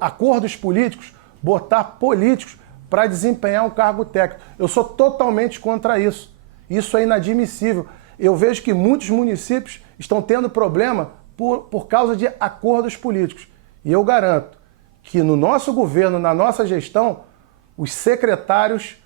acordos políticos, botar políticos para desempenhar um cargo técnico. Eu sou totalmente contra isso. Isso é inadmissível. Eu vejo que muitos municípios estão tendo problema por causa de acordos políticos. E eu garanto que no nosso governo, na nossa gestão, os secretários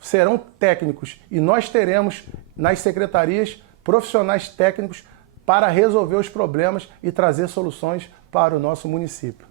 serão técnicos e nós teremos nas secretarias profissionais técnicos para resolver os problemas e trazer soluções para o nosso município.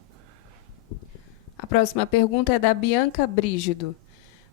A próxima pergunta é da Bianca Brígido.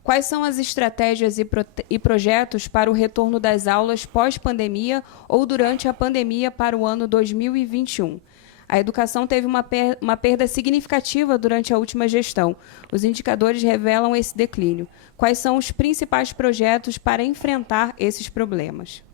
Quais são as estratégias e projetos para o retorno das aulas pós-pandemia ou durante a pandemia para o ano 2021? A educação teve uma perda significativa durante a última gestão. Os indicadores revelam esse declínio. Quais são os principais projetos para enfrentar esses problemas?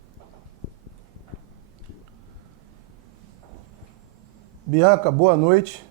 Bianca, boa noite.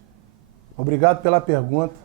Obrigado pela pergunta.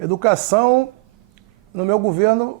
Educação, no meu governo,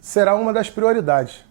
será uma das prioridades.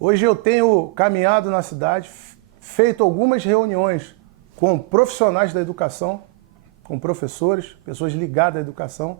Hoje eu tenho caminhado na cidade, feito algumas reuniões com profissionais da educação, com professores, pessoas ligadas à educação,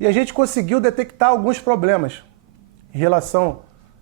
e a gente conseguiu detectar alguns problemas em relação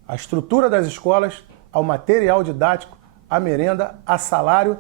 à estrutura das escolas, ao material didático, à merenda, a salário.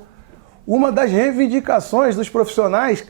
Uma das reivindicações dos profissionais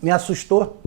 me assustou.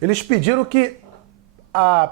Eles pediram que,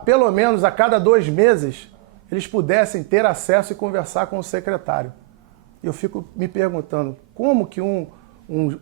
pelo menos a cada 2 meses, eles pudessem ter acesso e conversar com o secretário. Eu fico me perguntando, como que um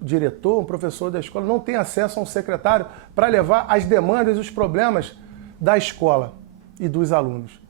diretor, um professor da escola não tem acesso a um secretário para levar as demandas e os problemas da escola e dos alunos?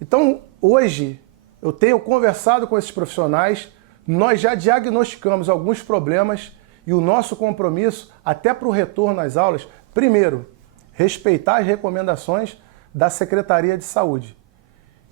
Então, hoje, eu tenho conversado com esses profissionais, nós já diagnosticamos alguns problemas e o nosso compromisso, até para o retorno às aulas, primeiro, respeitar as recomendações da Secretaria de Saúde.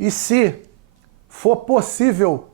E se for possível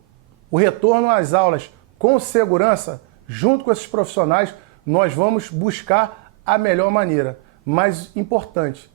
o retorno às aulas com segurança, junto com esses profissionais, nós vamos buscar a melhor maneira. Mas importante,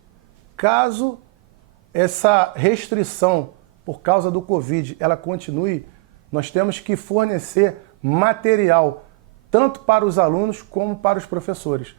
caso essa restrição por causa do Covid ela continue, nós temos que fornecer material tanto para os alunos como para os professores.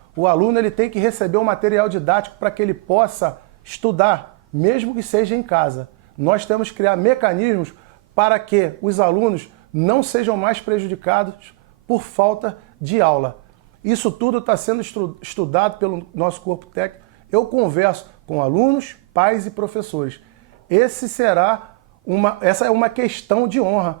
O aluno ele tem que receber o material didático para que ele possa estudar, mesmo que seja em casa. Nós temos que criar mecanismos para que os alunos não sejam mais prejudicados por falta de aula. Isso tudo está sendo estudado pelo nosso corpo técnico. Eu converso com alunos, pais e professores. Essa é uma questão de honra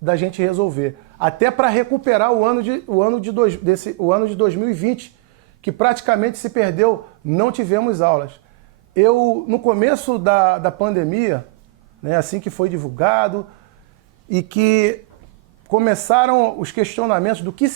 da gente resolver. Até para recuperar o ano de 2020, que praticamente se perdeu, não tivemos aulas. No começo da pandemia, né, assim que foi divulgado, e que começaram os questionamentos do que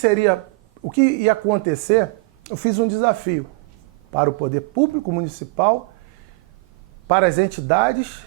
ia acontecer, eu fiz um desafio para o poder público municipal, para as entidades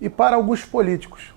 e para alguns políticos.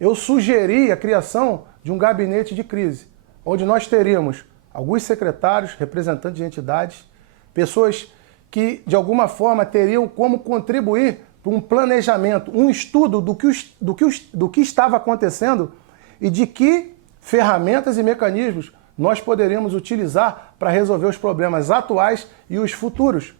Eu sugeri a criação de um gabinete de crise, onde nós teríamos alguns secretários, representantes de entidades, pessoas que de alguma forma teriam como contribuir para um planejamento, um estudo do que estava acontecendo e de que ferramentas e mecanismos nós poderíamos utilizar para resolver os problemas atuais e os futuros.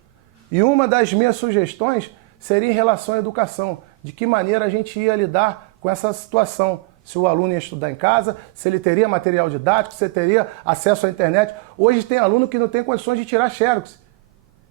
E uma das minhas sugestões seria em relação à educação, de que maneira a gente ia lidar com essa situação. Se o aluno ia estudar em casa, se ele teria material didático, se ele teria acesso à internet. Hoje tem aluno que não tem condições de tirar xerox.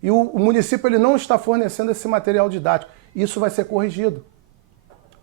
E o município ele não está fornecendo esse material didático. Isso vai ser corrigido.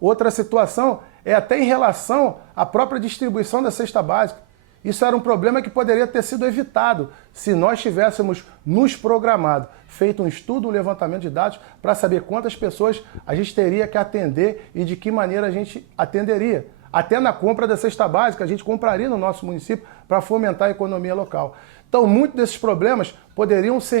Outra situação é até em relação à própria distribuição da cesta básica. Isso era um problema que poderia ter sido evitado se nós tivéssemos nos programado, feito um estudo, um levantamento de dados para saber quantas pessoas a gente teria que atender e de que maneira a gente atenderia. Até na compra da cesta básica, a gente compraria no nosso município para fomentar a economia local. Então, muitos desses problemas poderiam ser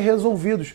resolvidos.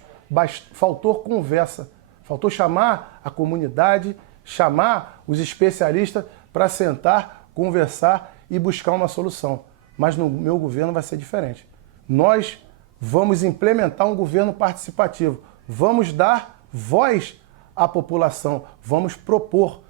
Faltou conversa, faltou chamar a comunidade, chamar os especialistas para sentar, conversar e buscar uma solução. Mas no meu governo vai ser diferente. Nós vamos implementar um governo participativo, vamos dar voz à população, vamos propor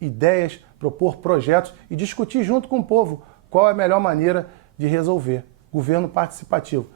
ideias, propor projetos e discutir junto com o povo qual é a melhor maneira de resolver. Governo participativo.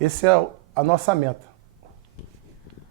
Essa é a nossa meta.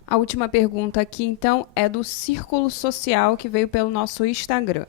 A última pergunta aqui, então, é do Círculo Social, que veio pelo nosso Instagram.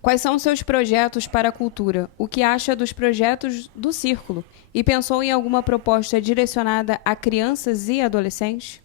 Quais são seus projetos para a cultura? O que acha dos projetos do Círculo? E pensou em alguma proposta direcionada a crianças e adolescentes?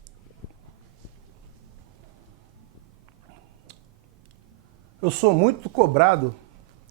Eu sou muito cobrado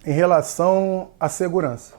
em relação à segurança.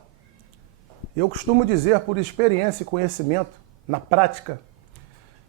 Eu costumo dizer, por experiência e conhecimento, na prática,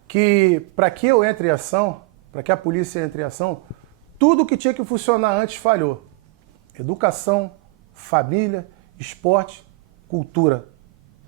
que para que eu entre em ação, para que a polícia entre em ação, tudo que tinha que funcionar antes falhou. Educação, família, esporte, cultura.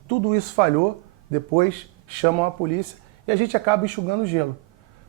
Tudo isso falhou, depois chamam a polícia e a gente acaba enxugando o gelo.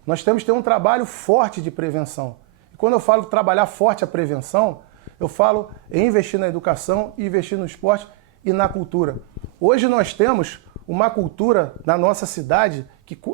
Nós temos que ter um trabalho forte de prevenção. E quando eu falo trabalhar forte a prevenção, eu falo em investir na educação, investir no esporte e na cultura. Hoje nós temos uma cultura na nossa cidade,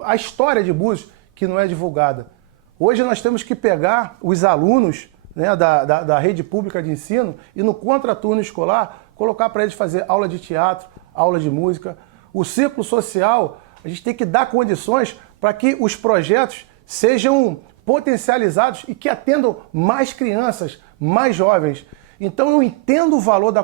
a história de Búzios, que não é divulgada. Hoje nós temos que pegar os alunos, né, da rede pública de ensino e no contraturno escolar, colocar para eles fazer aula de teatro, aula de música. O ciclo social, a gente tem que dar condições para que os projetos sejam potencializados e que atendam mais crianças, mais jovens. Então eu entendo o valor da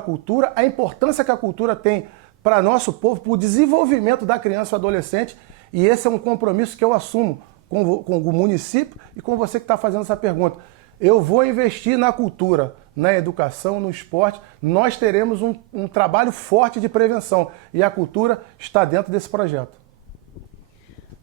cultura, a importância que a cultura tem para nosso povo, para o desenvolvimento da criança e do adolescente, e esse é um compromisso que eu assumo com o município e com você que está fazendo essa pergunta. Eu vou investir na cultura, na educação, no esporte. Nós teremos um trabalho forte de prevenção e a cultura está dentro desse projeto.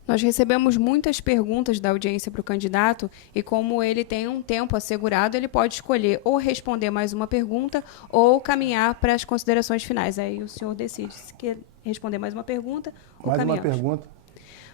Nós recebemos muitas perguntas da audiência para o candidato e como ele tem um tempo assegurado, ele pode escolher ou responder mais uma pergunta ou caminhar para as considerações finais. Aí o senhor decide se quer responder mais uma pergunta ou caminhar. Mais uma pergunta.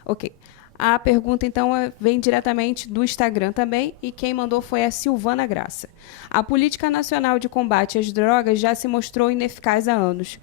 Ok. A pergunta, então, vem diretamente do Instagram também, e quem mandou foi a Silvana Graça. A Política Nacional de Combate às Drogas já se mostrou ineficaz há anos.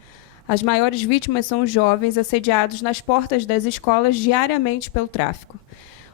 As maiores vítimas são os jovens assediados nas portas das escolas diariamente pelo tráfico.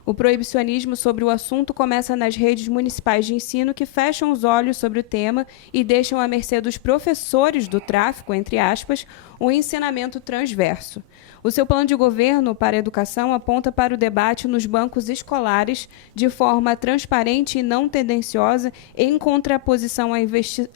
O proibicionismo sobre o assunto começa nas redes municipais de ensino que fecham os olhos sobre o tema e deixam à mercê dos professores do tráfico, entre aspas, um ensinamento transverso. O seu plano de governo para a educação aponta para o debate nos bancos escolares de forma transparente e não tendenciosa, em contraposição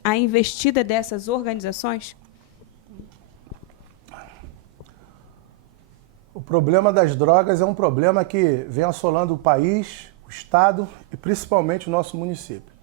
à investida dessas organizações? O problema das drogas é um problema que vem assolando o país, o estado e principalmente o nosso município.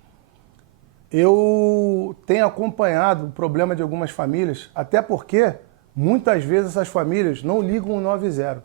Eu tenho acompanhado o problema de algumas famílias, até porque muitas vezes essas famílias não ligam o 90.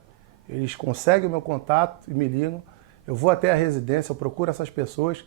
Eles conseguem o meu contato e me ligam, eu vou até a residência, eu procuro essas pessoas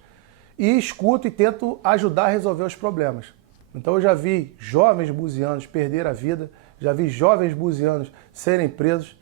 e escuto e tento ajudar a resolver os problemas. Então eu já vi jovens buzianos perder a vida, já vi jovens buzianos serem presos,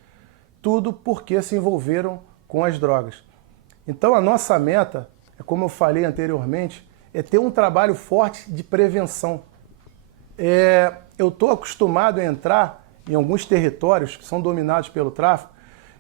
tudo porque se envolveram com as drogas. Então a nossa meta, como eu falei anteriormente, é ter um trabalho forte de prevenção. Eu estou acostumado a entrar em alguns territórios que são dominados pelo tráfico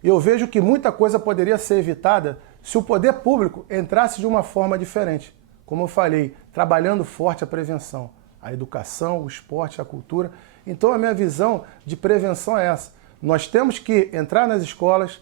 e eu vejo que muita coisa poderia ser evitada se o poder público entrasse de uma forma diferente. Como eu falei, trabalhando forte a prevenção, a educação, o esporte, a cultura. Então a minha visão de prevenção é essa. Nós temos que entrar nas escolas,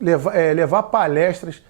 levar palestras,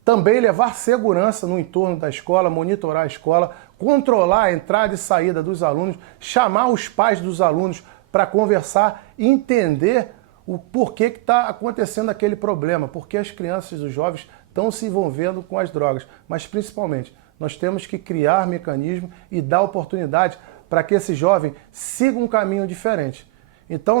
também levar segurança no entorno da escola, monitorar a escola, controlar a entrada e saída dos alunos, chamar os pais dos alunos para conversar e entender o porquê que está acontecendo aquele problema, porque as crianças e os jovens estão se envolvendo com as drogas. Mas, principalmente, nós temos que criar mecanismos e dar oportunidade para que esse jovem siga um caminho diferente. Então,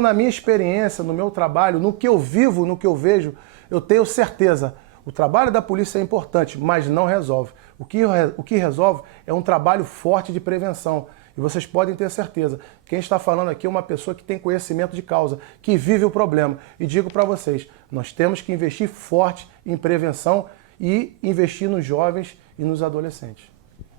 na minha experiência, no meu trabalho, no que eu vivo, no que eu vejo, eu tenho certeza, o trabalho da polícia é importante, mas não resolve. O que resolve é um trabalho forte de prevenção. E vocês podem ter certeza, quem está falando aqui é uma pessoa que tem conhecimento de causa, que vive o problema. E digo para vocês, nós temos que investir forte em prevenção e investir nos jovens e nos adolescentes.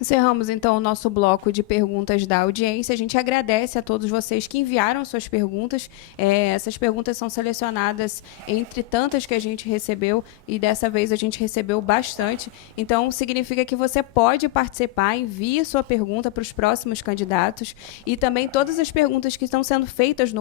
Encerramos, então, o nosso bloco de perguntas da audiência. A gente agradece a todos vocês que enviaram suas perguntas. Essas perguntas são selecionadas entre tantas que a gente recebeu e dessa vez a gente recebeu bastante. Então, significa que você pode participar, envie sua pergunta para os próximos candidatos e também todas as perguntas que estão sendo feitas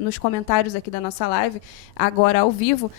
nos comentários aqui da nossa live, agora ao vivo,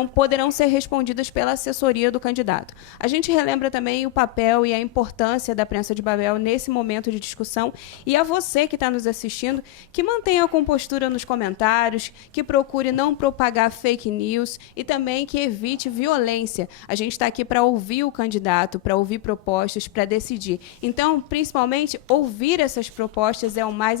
poderão ser respondidas pela assessoria do candidato. A gente relembra também o papel e a importância da Prensa de Babel nesse momento de discussão e a você que está nos assistindo, que mantenha a compostura nos comentários, que procure não propagar fake news e também que evite violência. A gente está aqui para ouvir o candidato, para ouvir propostas, para decidir. Então, principalmente, ouvir essas propostas é o mais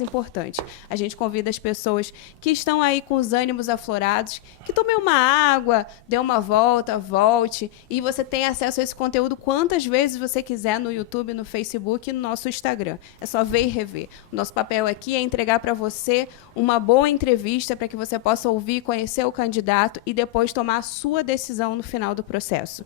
importante. A gente convida as pessoas que estão aí com os ânimos aflorados, que tomem uma água, dê uma volta, volte, e você tem acesso a esse conteúdo quantas vezes você quiser no YouTube, no Facebook e no nosso Instagram. É só ver e rever. O nosso papel aqui é entregar para você uma boa entrevista para que você possa ouvir, conhecer o candidato e depois tomar a sua decisão no final do processo.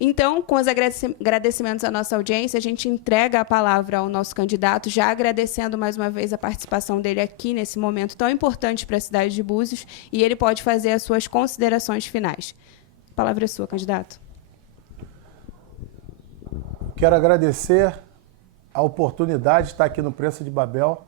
Então, com os agradecimentos à nossa audiência, a gente entrega a palavra ao nosso candidato, já agradecendo mais uma vez a participação dele aqui nesse momento tão importante para a cidade de Búzios, e ele pode fazer as suas considerações finais. A palavra é sua, candidato. Quero agradecer a oportunidade de estar aqui no Prensa de Babel,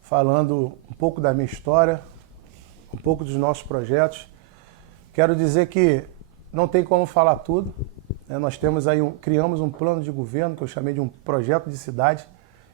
falando um pouco da minha história, um pouco dos nossos projetos. Quero dizer que não tem como falar tudo. Nós temos aí criamos um plano de governo que eu chamei de um projeto de cidade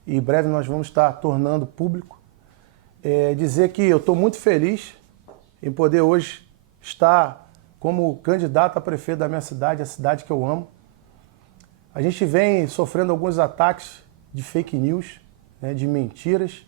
e em breve nós vamos estar tornando público. Dizer que eu estou muito feliz em poder hoje estar como candidato a prefeito da minha cidade, a cidade que eu amo. A gente vem sofrendo alguns ataques de fake news, de mentiras,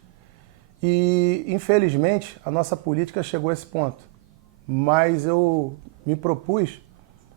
e, infelizmente, a nossa política chegou a esse ponto. Mas eu me propus,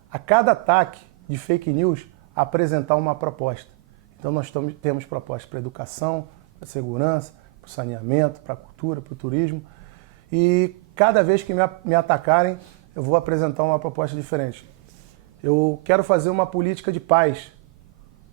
a cada ataque de fake news, apresentar uma proposta. Então, nós temos propostas para a educação, para a segurança, para o saneamento, para a cultura, para o turismo, e cada vez que me atacarem, eu vou apresentar uma proposta diferente. Eu quero fazer uma política de paz.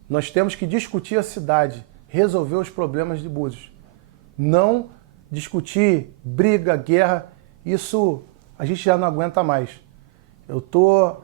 Nós temos que discutir a cidade, resolver os problemas de Búzios. Não discutir briga, guerra, isso a gente já não aguenta mais. Eu estou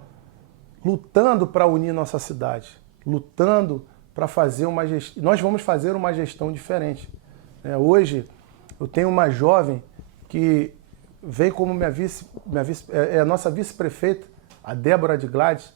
lutando para unir nossa cidade, lutando para fazer uma gestão. Nós vamos fazer uma gestão diferente. Hoje eu tenho uma jovem que vem como é a nossa vice-prefeita, a Débora de Gladys,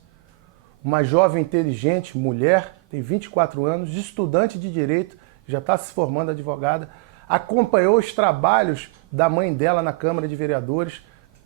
uma jovem inteligente, mulher, tem 24 anos, estudante de Direito, já está se formando advogada, acompanhou os trabalhos da mãe dela na Câmara de Vereadores,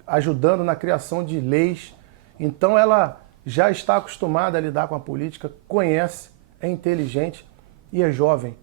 ajudando na criação de leis. Então ela já está acostumada a lidar com a política, conhece, é inteligente e é jovem.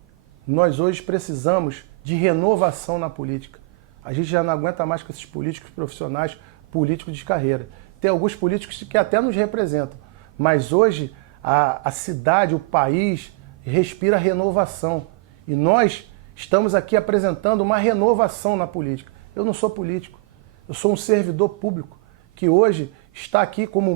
Nós hoje precisamos de renovação na política. A gente já não aguenta mais com esses políticos profissionais, políticos de carreira. Tem alguns políticos que até nos representam, mas hoje a cidade, o país respira renovação. E nós estamos aqui apresentando uma renovação na política. Eu não sou político, eu sou um servidor público que hoje está aqui como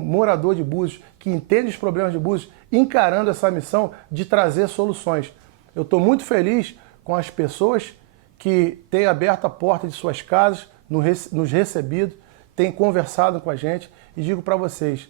morador de Búzios, que entende os problemas de Búzios, encarando essa missão de trazer soluções. Eu estou muito feliz com as pessoas que têm aberto a porta de suas casas, nos recebido, têm conversado com a gente e digo para vocês,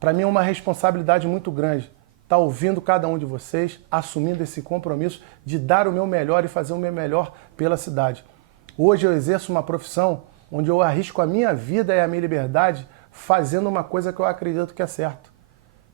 para mim é uma responsabilidade muito grande estar ouvindo cada um de vocês, assumindo esse compromisso de dar o meu melhor e fazer o meu melhor pela cidade. Hoje eu exerço uma profissão onde eu arrisco a minha vida e a minha liberdade fazendo uma coisa que eu acredito que é certo.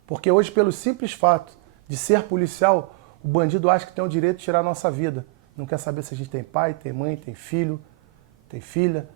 Porque hoje, pelo simples fato de ser policial, o bandido acha que tem o direito de tirar a nossa vida. Não quer saber se a gente tem pai, tem mãe, tem filho, tem filha.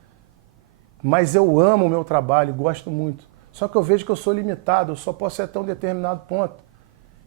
Mas eu amo o meu trabalho, gosto muito. Só que eu vejo que eu sou limitado, eu só posso ir até um determinado ponto.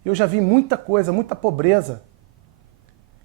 Eu já vi muita coisa, muita pobreza.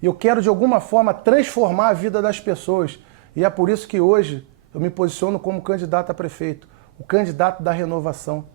E eu quero, de alguma forma, transformar a vida das pessoas. E é por isso que hoje eu me posiciono como candidato a prefeito, o candidato da renovação.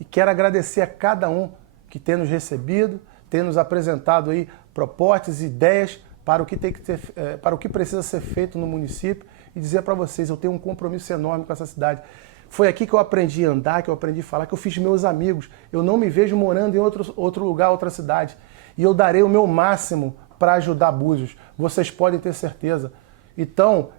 E quero agradecer a cada um que tem nos recebido, tem nos apresentado aí propostas, ideias para o que tem que ter, para o que precisa ser feito no município e dizer para vocês, eu tenho um compromisso enorme com essa cidade. Foi aqui que eu aprendi a andar, que eu aprendi a falar, que eu fiz meus amigos. Eu não me vejo morando em outro lugar, outra cidade. E eu darei o meu máximo para ajudar Búzios. Vocês podem ter certeza. Então,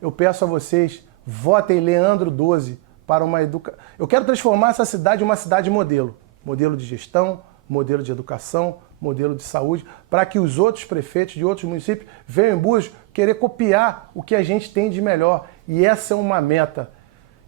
eu peço a vocês, votem Leandro 12 para uma educação. Eu quero transformar essa cidade em uma cidade modelo. Modelo de gestão, modelo de educação, modelo de saúde, para que os outros prefeitos de outros municípios venham em Búzios querer copiar o que a gente tem de melhor. E essa é uma meta.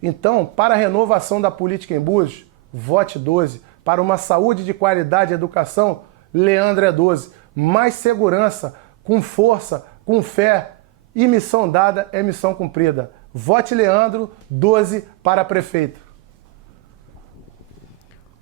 Então, para a renovação da política em Búzios, vote 12. Para uma saúde de qualidade e educação, Leandro é 12. Mais segurança, com força, com fé e missão dada é missão cumprida. Vote Leandro 12 para prefeito.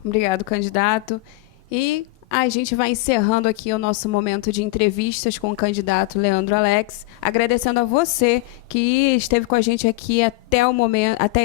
Obrigado, candidato. E a gente vai encerrando aqui o nosso momento de entrevistas com o candidato Leandro Alex, agradecendo a você que esteve com a gente aqui até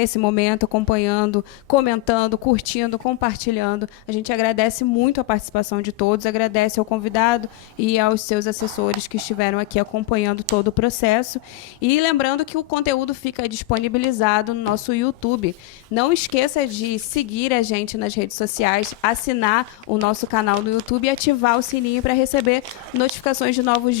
esse momento, acompanhando, comentando, curtindo, compartilhando. A gente agradece muito a participação de todos, agradece ao convidado e aos seus assessores que estiveram aqui acompanhando todo o processo. E lembrando que o conteúdo fica disponibilizado no nosso YouTube. Não esqueça de seguir a gente nas redes sociais, assinar o nosso canal no YouTube e ativar o sininho para receber notificações de novos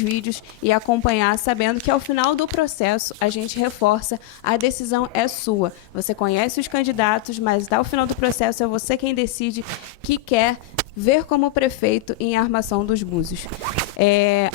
vídeos e acompanhar, sabendo que ao final do processo a gente reforça, a decisão é sua. Você conhece os candidatos, mas ao final do processo é você quem decide que quer ver como prefeito em Armação dos Búzios.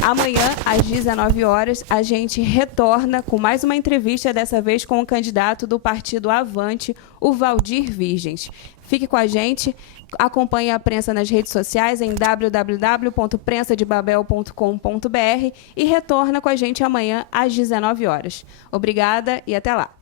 Amanhã, às 19 horas, a gente retorna com mais uma entrevista, dessa vez com o candidato do Partido Avante, o Valdir Virgens. Fique com a gente, acompanhe a prensa nas redes sociais em www.prensadebabel.com.br e retorna com a gente amanhã às 19 horas. Obrigada e até lá.